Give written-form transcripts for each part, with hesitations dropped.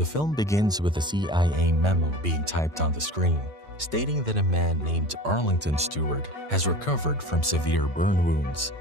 The film begins with a CIA memo being typed on the screen, stating that a man named Arlington Stewart has recovered from severe burn wounds.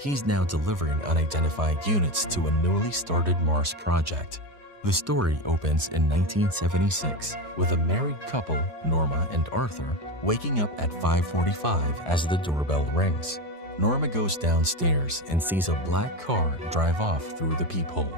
He's now delivering unidentified units to a newly started Mars project. The story opens in 1976 with a married couple, Norma and Arthur, waking up at 5:45 as the doorbell rings. Norma goes downstairs and sees a black car drive off through the peephole.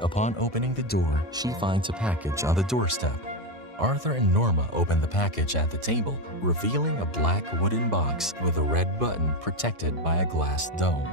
Upon opening the door, she finds a package on the doorstep. Arthur and Norma open the package at the table, revealing a black wooden box with a red button protected by a glass dome.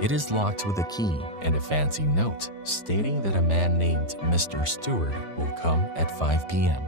It is locked with a key and a fancy note stating that a man named Mr. Stewart will come at 5 p.m.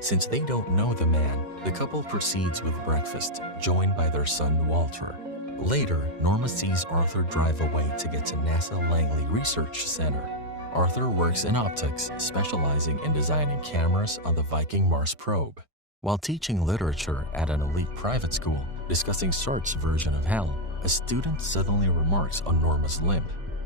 Since they don't know the man, the couple proceeds with breakfast, joined by their son Walter. Later, Norma sees Arthur drive away to get to NASA Langley Research Center. Arthur works in optics, specializing in designing cameras on the Viking Mars probe. While teaching literature at an elite private school discussing Sartre's version of hell, a student suddenly remarks on Norma's limp.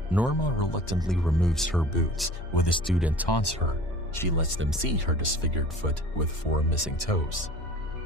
Norma reluctantly removes her boots when the student taunts her. She lets them see her disfigured foot with 4 missing toes.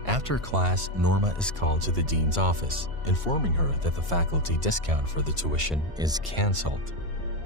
After class, Norma is called to the dean's office, informing her that the faculty discount for the tuition is canceled.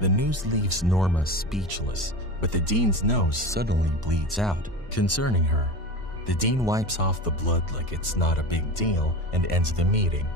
The news leaves Norma speechless, but the dean's nose suddenly bleeds out, concerning her. The dean wipes off the blood like it's not a big deal and ends the meeting.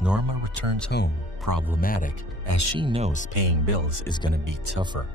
Norma returns home, problematic, as she knows paying bills is gonna be tougher.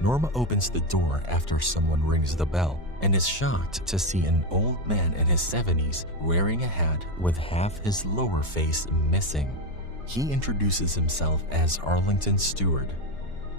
Norma opens the door after someone rings the bell and is shocked to see an old man in his 70s wearing a hat with half his lower face missing. He introduces himself as Arlington Stewart.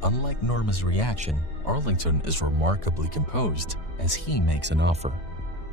Unlike Norma's reaction, Arlington is remarkably composed as he makes an offer.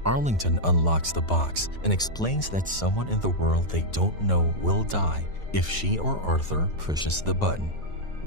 Arlington unlocks the box and explains that someone in the world they don't know will die if she or Arthur pushes the button.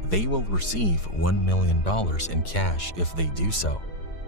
They will receive $1 million in cash if they do so.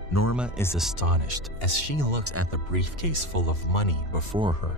Norma is astonished as she looks at the briefcase full of money before her.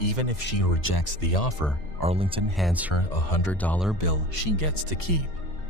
Even if she rejects the offer, Arlington hands her a $100 bill she gets to keep.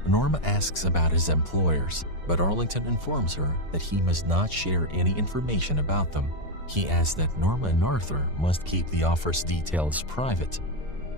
Norma asks about his employers, but Arlington informs her that he must not share any information about them. He asks that Norma and Arthur must keep the offer's details private.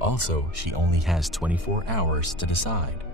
Also, she only has 24 hours to decide.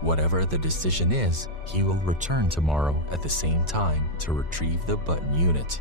Whatever the decision is, he will return tomorrow at the same time to retrieve the button unit.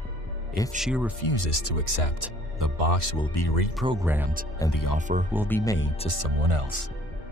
If she refuses to accept, the box will be reprogrammed and the offer will be made to someone else.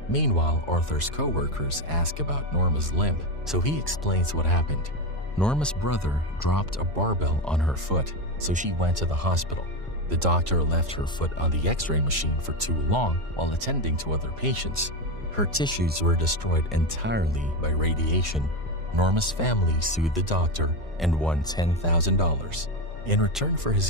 Meanwhile, Arthur's co-workers ask about Norma's limp, so he explains what happened. Norma's brother dropped a barbell on her foot, so she went to the hospital. The doctor left her foot on the x-ray machine for too long while attending to other patients. Her tissues were destroyed entirely by radiation. Norma's family sued the doctor and won $10,000. In return for his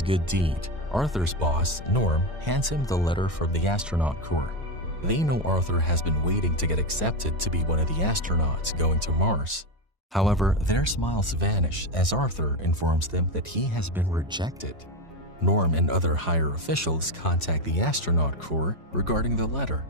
good deed, Arthur's boss, Norm, hands him the letter from the astronaut corps. They know Arthur has been waiting to get accepted to be one of the astronauts going to Mars. However, their smiles vanish as Arthur informs them that he has been rejected. Norm and other higher officials contact the astronaut corps regarding the letter.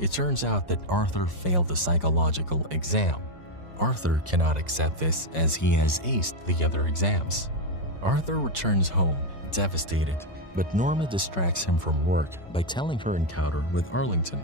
It turns out that Arthur failed the psychological exam. Arthur cannot accept this as he has aced the other exams. Arthur returns home, devastated, but Norma distracts him from work by telling her encounter with Arlington.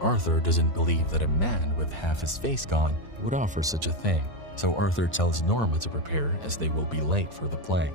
Arthur doesn't believe that a man with half his face gone would offer such a thing, so Arthur tells Norma to prepare as they will be late for the play.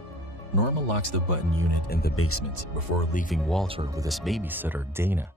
Norma locks the button unit in the basement before leaving Walter with his babysitter Dana.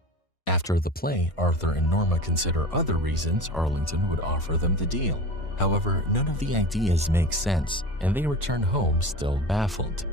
After the play, Arthur and Norma consider other reasons Arlington would offer them the deal. However, none of the ideas make sense, and they return home still baffled.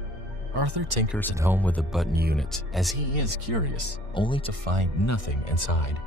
Arthur tinkers at home with the button unit as he is curious, only to find nothing inside.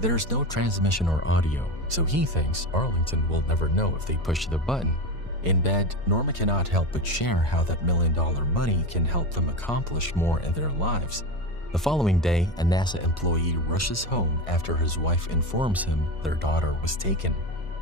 There's no transmission or audio, so he thinks Arlington will never know if they push the button. In bed, Norma cannot help but share how that $1 million money can help them accomplish more in their lives. The following day, a NASA employee rushes home after his wife informs him their daughter was taken.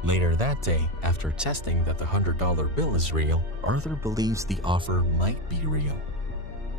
Later that day, after testing that the $100 bill is real, Arthur believes the offer might be real.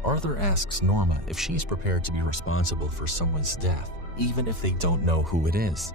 Arthur asks Norma if she's prepared to be responsible for someone's death, even if they don't know who it is.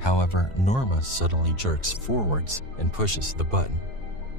However, Norma suddenly jerks forwards and pushes the button.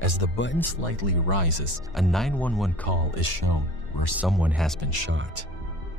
As the button slightly rises, a 911 call is shown where someone has been shot.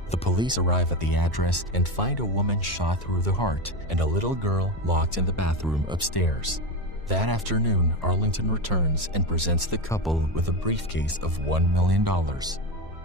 The police arrive at the address and find a woman shot through the heart and a little girl locked in the bathroom upstairs. That afternoon, Arlington returns and presents the couple with a briefcase of $1 million.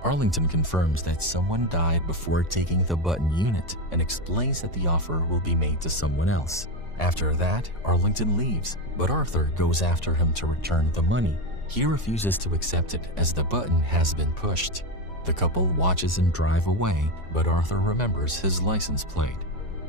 Arlington confirms that someone died before taking the button unit and explains that the offer will be made to someone else. After that, Arlington leaves, but Arthur goes after him to return the money. He refuses to accept it as the button has been pushed. The couple watches him drive away, but Arthur remembers his license plate.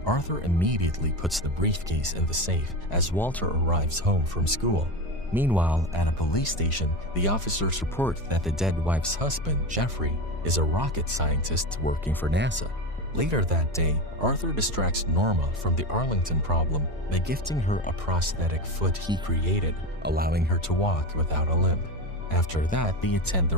Arthur immediately puts the briefcase in the safe as Walter arrives home from school. Meanwhile, at a police station, the officers report that the dead wife's husband, Jeffrey, is a rocket scientist working for NASA. Later that day, Arthur distracts Norma from the Arlington problem by gifting her a prosthetic foot he created, allowing her to walk without a limp. After that, they attend the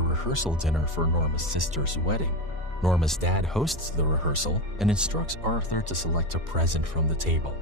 rehearsal dinner for Norma's sister's wedding. Norma's dad hosts the rehearsal and instructs Arthur to select a present from the table.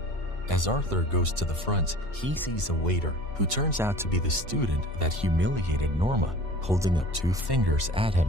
As Arthur goes to the front, he sees a waiter who turns out to be the student that humiliated Norma, holding up 2 fingers at him.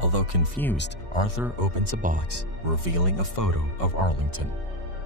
Although confused, Arthur opens a box, revealing a photo of Arlington.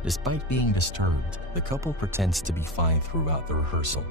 Despite being disturbed, the couple pretends to be fine throughout the rehearsal.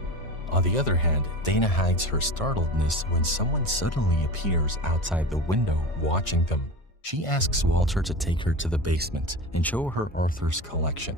On the other hand, Dana hides her startledness when someone suddenly appears outside the window watching them. She asks Walter to take her to the basement and show her Arthur's collection.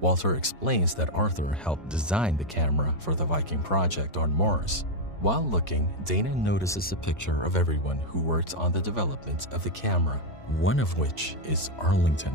Walter explains that Arthur helped design the camera for the Viking project on Mars. While looking, Dana notices a picture of everyone who worked on the development of the camera, one of which is Arlington.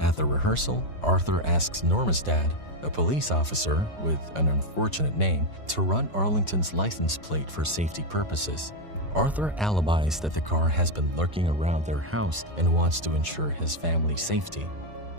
At the rehearsal, Arthur asks Norma's dad, a police officer with an unfortunate name, to run Arlington's license plate for safety purposes. Arthur alibis that the car has been lurking around their house and wants to ensure his family's safety.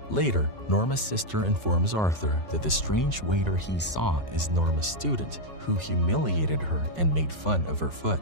Later, Norma's sister informs Arthur that the strange waiter he saw is Norma's student who humiliated her and made fun of her foot.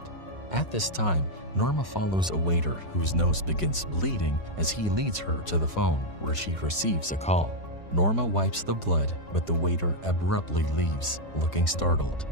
At this time, Norma follows a waiter whose nose begins bleeding as he leads her to the phone where she receives a call. Norma wipes the blood, but the waiter abruptly leaves, looking startled.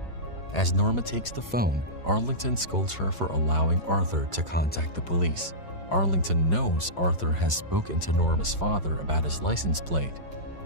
As Norma takes the phone, Arlington scolds her for allowing Arthur to contact the police. Arlington knows Arthur has spoken to Norma's father about his license plate.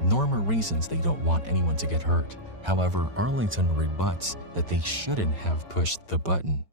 Norma reasons they don't want anyone to get hurt. However, Arlington rebuts that they shouldn't have pushed the button.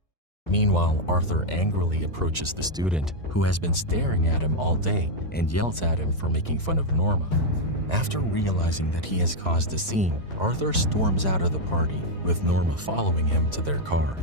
Meanwhile, Arthur angrily approaches the student, who has been staring at him all day, and yells at him for making fun of Norma. After realizing that he has caused a scene, Arthur storms out of the party, with Norma following him to their car.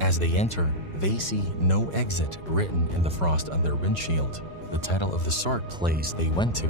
As they enter, they see "No Exit" written in the frost on their windshield, the title of the Sark plays they went to.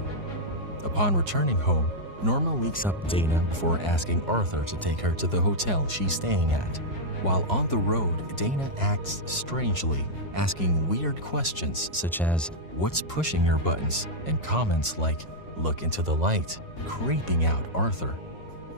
Upon returning home, Norma wakes up Dana before asking Arthur to take her to the hotel she's staying at. While on the road, Dana acts strangely, asking weird questions such as, "What's pushing your buttons?" and comments like, "Look into the light," creeping out Arthur.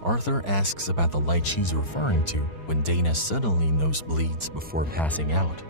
Arthur asks about the light she's referring to when Dana suddenly nosebleeds before passing out.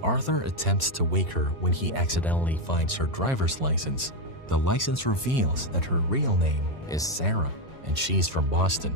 Arthur attempts to wake her when he accidentally finds her driver's license. The license reveals that her real name is Sarah, and she's from Boston.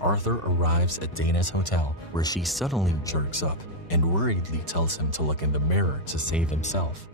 Arthur arrives at Dana's hotel, where she suddenly jerks up and worriedly tells him to look in the mirror to save himself.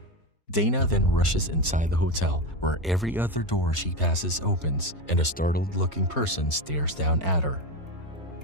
Dana then rushes inside the hotel, where every other door she passes opens and a startled-looking person stares down at her.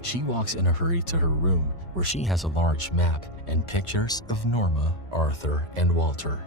She walks in a hurry to her room, where she has a large map and pictures of Norma, Arthur, and Walter.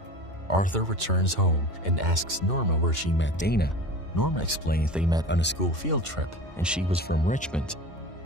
Arthur returns home and asks Norma where she met Dana. Norma explains they met on a school field trip and she was from Richmond.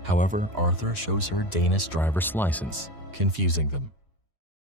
However, Arthur shows her Dana's driver's license, confusing them.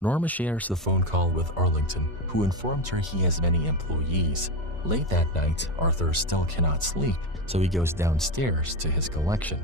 Norma shares the phone call with Arlington, who informs her he has many employees. Late that night, Arthur still cannot sleep, so he goes downstairs to his collection.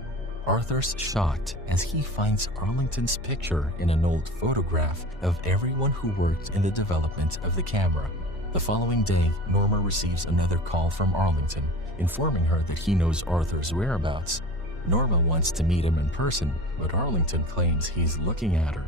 Arthur's shocked as he finds Arlington's picture in an old photograph of everyone who worked in the development of the camera. The following day, Norma receives another call from Arlington, informing her that he knows Arthur's whereabouts. Norma wants to meet him in person, but Arlington claims he's looking at her.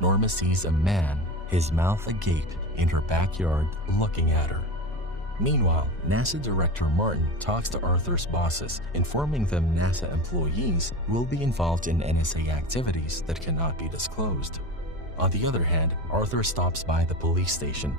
Norma sees a man, his mouth agape, in her backyard looking at her. Meanwhile, NASA Director Martin talks to Arthur's bosses, informing them NASA employees will be involved in NSA activities that cannot be disclosed. On the other hand, Arthur stops by the police station.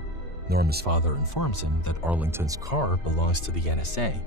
Norma's father informs him that Arlington's car belongs to the NSA.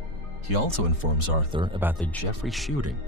He also informs Arthur about the Jeffrey shooting.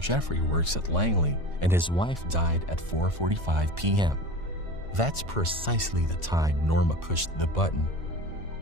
Jeffrey works at Langley, and his wife died at 4:45 p.m. That's precisely the time Norma pushed the button.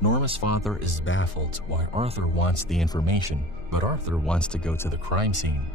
Norma's father is baffled why Arthur wants the information, but Arthur wants to go to the crime scene.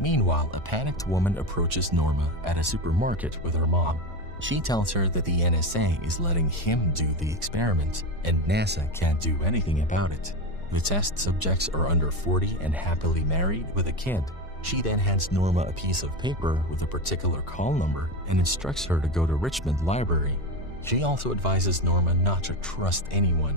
Meanwhile, a panicked woman approaches Norma at a supermarket with her mom. She tells her that the NSA is letting him do the experiment, and NASA can't do anything about it. The test subjects are under 40 and happily married with a kid. She then hands Norma a piece of paper with a particular call number and instructs her to go to Richmond Library. She also advises Norma not to trust anyone,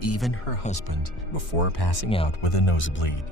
even her husband, before passing out with a nosebleed.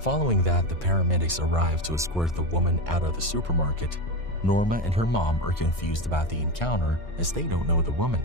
Following that, the paramedics arrive to escort the woman out of the supermarket. Norma and her mom are confused about the encounter as they don't know the woman.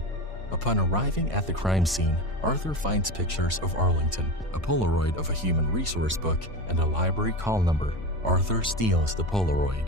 Upon arriving at the crime scene, Arthur finds pictures of Arlington, a Polaroid of a human resource book, and a library call number. Arthur steals the Polaroid.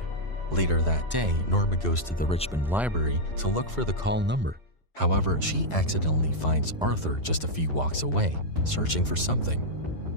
Later that day, Norma goes to the Richmond Library to look for the call number. However, she accidentally finds Arthur just a few walks away, searching for something.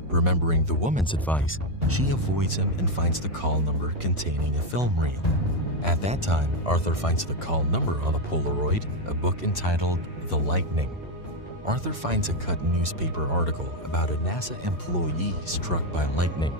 Remembering the woman's advice, she avoids him and finds the call number containing a film reel. At that time, Arthur finds the call number on the Polaroid, a book entitled The Lightning. Arthur finds a cut newspaper article about a NASA employee struck by lightning.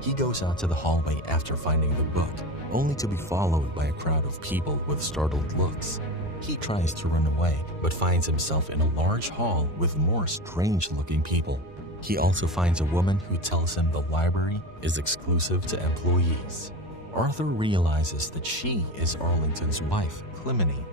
He goes out to the hallway after finding the book, only to be followed by a crowd of people with startled looks. He tries to run away, but finds himself in a large hall with more strange-looking people. He also finds a woman who tells him the library is exclusive to employees. Arthur realizes that she is Arlington's wife, Clemeny.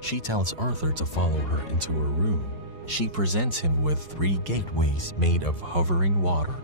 She tells Arthur to follow her into her room. She presents him with 3 gateways made of hovering water.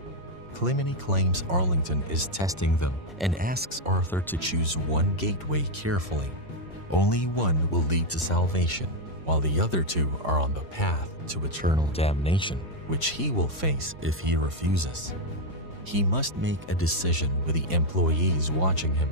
Clemeny claims Arlington is testing them and asks Arthur to choose one gateway carefully. Only one will lead to salvation, while the other 2 are on the path to eternal damnation, which he will face if he refuses. He must make a decision with the employees watching him.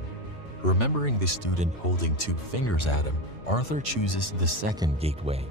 Remembering the student holding 2 fingers at him, Arthur chooses the second gateway.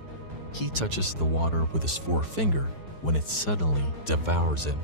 He touches the water with his forefinger when it suddenly devours him.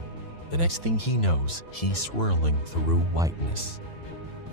The next thing he knows, he's swirling through whiteness.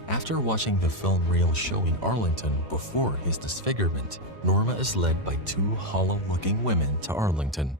After watching the film reel showing Arlington before his disfigurement, Norma is led by 2 hollow-looking women to Arlington.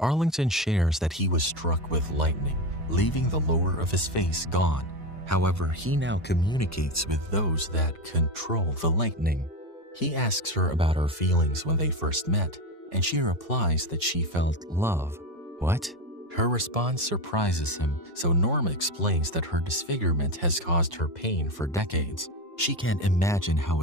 Arlington shares that he was struck with lightning, leaving the lower of his face gone. However, he now communicates with those that control the lightning. He asks her about her feelings when they first met, and she replies that she felt love. What? Her response surprises him, so Norma explains that her disfigurement has caused her pain for decades. She can't imagine how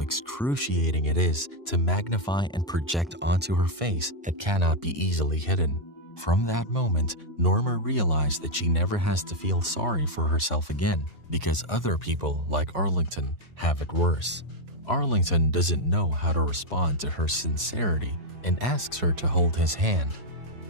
excruciating it is to magnify and project onto her face that cannot be easily hidden. From that moment, Norma realized that she never has to feel sorry for herself again, because other people like Arlington have it worse. Arlington doesn't know how to respond to her sincerity and asks her to hold his hand.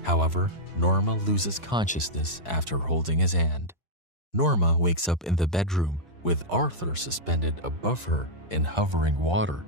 However, Norma loses consciousness after holding his hand. Norma wakes up in the bedroom with Arthur suspended above her in hovering water.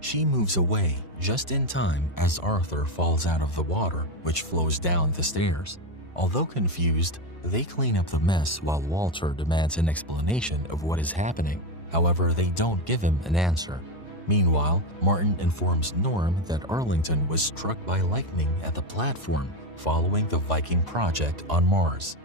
She moves away just in time as Arthur falls out of the water, which flows down the stairs. Although confused, they clean up the mess while Walter demands an explanation of what is happening. However, they don't give him an answer. Meanwhile, Martin informs Norm that Arlington was struck by lightning at the platform following the Viking project on Mars.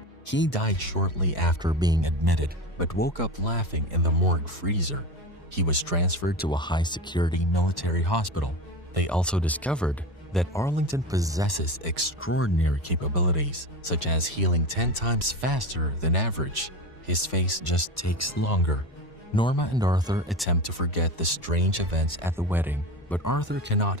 He died shortly after being admitted, but woke up laughing in the morgue freezer. He was transferred to a high-security military hospital. They also discovered that Arlington possesses extraordinary capabilities, such as healing 10 times faster than average. His face just takes longer. Norma and Arthur attempt to forget the strange events at the wedding, but Arthur cannot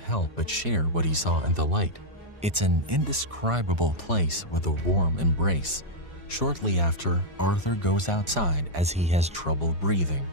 help but share what he saw in the light. It's an indescribable place with a warm embrace. Shortly after, Arthur goes outside as he has trouble breathing.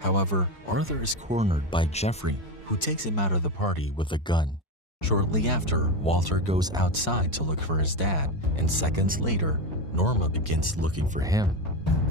However, Arthur is cornered by Jeffrey, who takes him out of the party with a gun. Shortly after, Walter goes outside to look for his dad, and seconds later, Norma begins looking for him.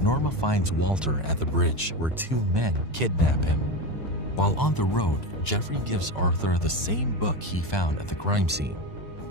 Norma finds Walter at the bridge where two men kidnap him. While on the road, Jeffrey gives Arthur the same book he found at the crime scene.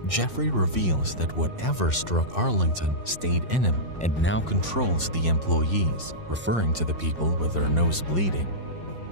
Jeffrey reveals that whatever struck Arlington stayed in him and now controls the employees, referring to the people with their nose bleeding.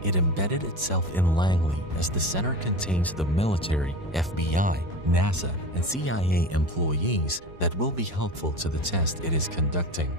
It embedded itself in Langley as the center contains the military, FBI, NASA, and CIA employees that will be helpful to the test it is conducting.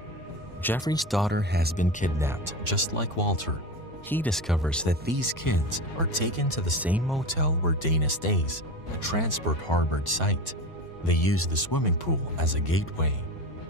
Jeffrey's daughter has been kidnapped, just like Walter. He discovers that these kids are taken to the same motel where Dana stays, a transport harbored site. They use the swimming pool as a gateway.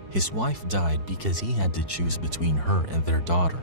His wife died because he had to choose between her and their daughter.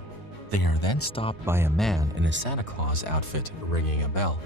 They are then stopped by a man in a Santa Claus outfit ringing a bell.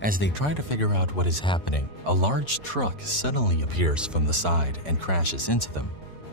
As they try to figure out what is happening, a large truck suddenly appears from the side and crashes into them.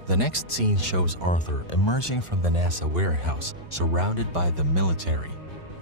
The next scene shows Arthur emerging from the NASA warehouse, surrounded by the military.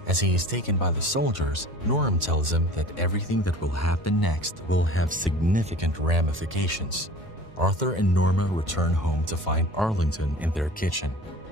As he is taken by the soldiers, Norm tells him that everything that will happen next will have significant ramifications. Arthur and Norma return home to find Arlington in their kitchen.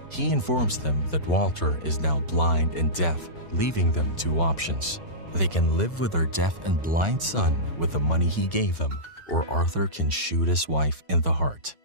He informs them that Walter is now blind and deaf, leaving them two options. They can live with their deaf and blind son with the money he gave them, or Arthur can shoot his wife in the heart.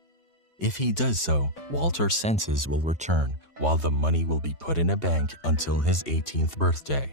If he does so, Walter's senses will return, while the money will be put in a bank until his 18th birthday.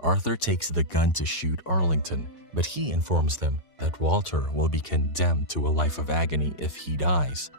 Arthur takes the gun to shoot Arlington, but he informs them that Walter will be condemned to a life of agony if he dies.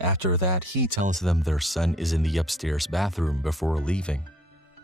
After that, he tells them their son is in the upstairs bathroom before leaving.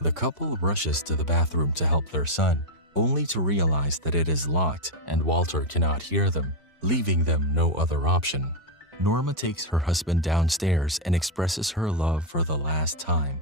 The couple rushes to the bathroom to help their son, only to realize that it is locked and Walter cannot hear them, leaving them no other option. Norma takes her husband downstairs and expresses her love for the last time.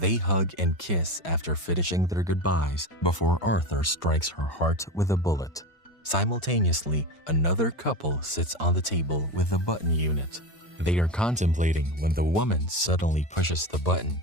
They hug and kiss after finishing their goodbyes before Arthur strikes her heart with a bullet. Simultaneously, another couple sits on the table with a button unit. They are contemplating when the woman suddenly pushes the button.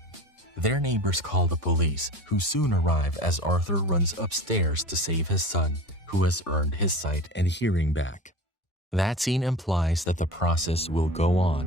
Their neighbors call the police, who soon arrive as Arthur runs upstairs to save his son, who has earned his sight and hearing back. That scene implies that the process will go on.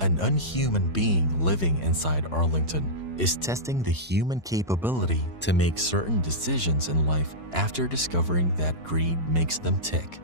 An unhuman being living inside Arlington is testing the human capability to make certain decisions in life after discovering that greed makes them tick.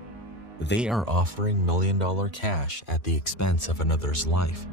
They are offering million-dollar cash at the expense of another's life.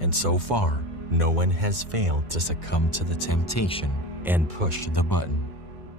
And so far, no one has failed to succumb to the temptation and push the button.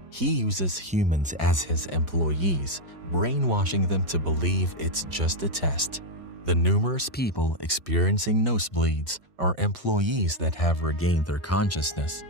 He uses humans as his employees, brainwashing them to believe it's just a test. The numerous people experiencing nosebleeds are employees that have regained their consciousness.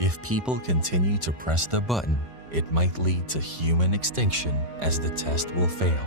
If people continue to press the button, it might lead to human extinction as the test will fail.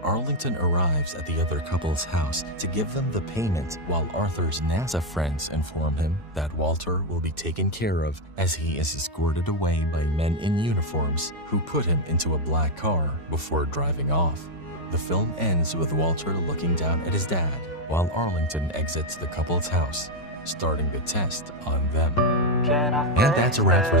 Arlington arrives at the other couple's house to give them the payment, while Arthur's NASA friends inform him that Walter will be taken care of as he is escorted away by men in uniforms who put him into a black car before driving off. The film ends with Walter looking down at his dad while Arlington exits the couple's house, starting the test on them. And that's a wrap for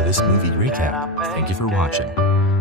this movie recap. Thank you for watching.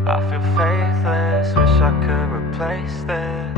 I feel faithless, wish I could replace this.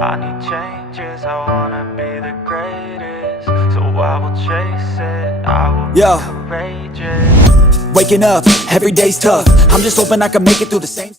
I need changes, I wanna be the greatest. So I will chase it, I will be courageous. Waking up, every day's tough. I'm just hoping I can make it through the same